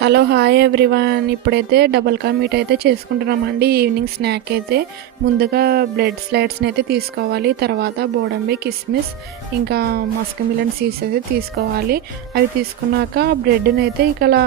Hello hi everyone. ఇప్పుడైతే double కా meet అయితే చేసుకుంటున్నామండి. ఈవినింగ్ స్నాక్ అయితే ముందుగా బ్రెడ్ స్లైడ్స్ని అయితే తీసుకోవాలి. తర్వాత బోడంబి కిస్మిస్ ఇంకా మస్క్ మిలన్ సీడ్స్ అయితే తీసుకోవాలి. అవి తీసుకున్నాక బ్రెడ్ని అయితే ఇలా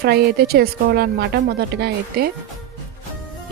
ఫ్రై అయితే చేసుకోవాలన్నమాట. మొదటగా అయితే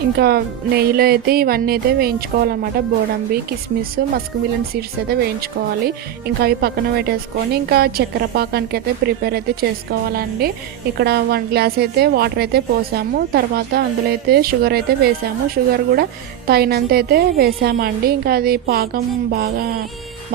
ఇంకా నెయ్యిలో అయితే ఇవన్నీ అయితే వేయించుకోవాలన్నమాట. బోడంబి కిస్మిస్ మస్క్ మిలన్ సీడ్స్ అయితే వేయించుకోవాలి. ఇంకా అవి పక్కన పెట్టేసుకొని ఇంకా చక్కెర పాకానికి అయితే ప్రిపేర్ అయితే చేసుకోవాలండి. ఇక్కడ 1 గ్లాస్ అయితే వాటర్ అయితే పోసాము. తర్వాత అందులో అయితే షుగర్ అయితే వేసాము. షుగర్ కూడా తగినంత అయితే వేసామండి. ఇంకా అది పాకం బాగా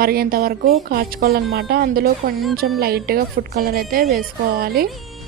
మరిగేంత వరకు కాచుకోవాలన్నమాట. అందులో కొంచెం లైట్గా ఫుడ్ కలర్ అయితే వేసుకోవాలి.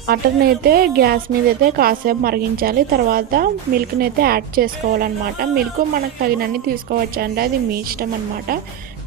వాటర్ని అయితే గ్యాస్ మీద అయితే కాసేపు మరిగించాలి. తర్వాత మిల్క్ని అయితే యాడ్ చేసుకోవాలన్నమాట. మిల్క్ మనకు తగినన్ని తీసుకోవచ్చు అండి, అది మీ ఇష్టం అనమాట,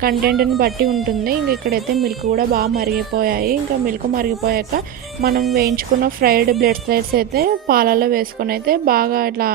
కంటెంట్ని బట్టి ఉంటుంది. ఇంక ఇక్కడైతే మిల్క్ కూడా బాగా మరిగిపోయాయి. ఇంకా మిల్క్ మరిగిపోయాక మనం వేయించుకున్న ఫ్రైడ్ బ్రెడ్ స్లైడ్స్ అయితే పాలల్లో వేసుకొని అయితే బాగా ఇట్లా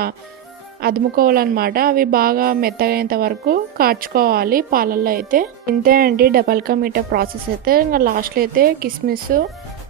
అదుముకోవాలన్నమాట. అవి బాగా మెత్తగైనంత వరకు కాచుకోవాలి పాలల్లో అయితే. ఇంతే అండి డబల్ కా మీఠా ప్రాసెస్ అయితే. ఇంకా లాస్ట్లో అయితే కిస్మిస్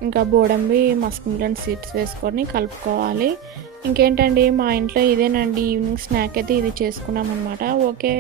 ఇంకా బోడంబి మస్క్ మిలన్ సీడ్స్ వేసుకొని కలుపుకోవాలి. ఇంకేంటండి మా ఇంట్లో ఇదేనండి ఈవినింగ్ స్నాక్ అయితే ఇది చేసుకున్నాం అనమాట. ఓకే,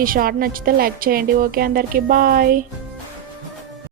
ఈ షార్ట్ నచ్చితే లైక్ చేయండి. ఓకే అందరికీ బాయ్.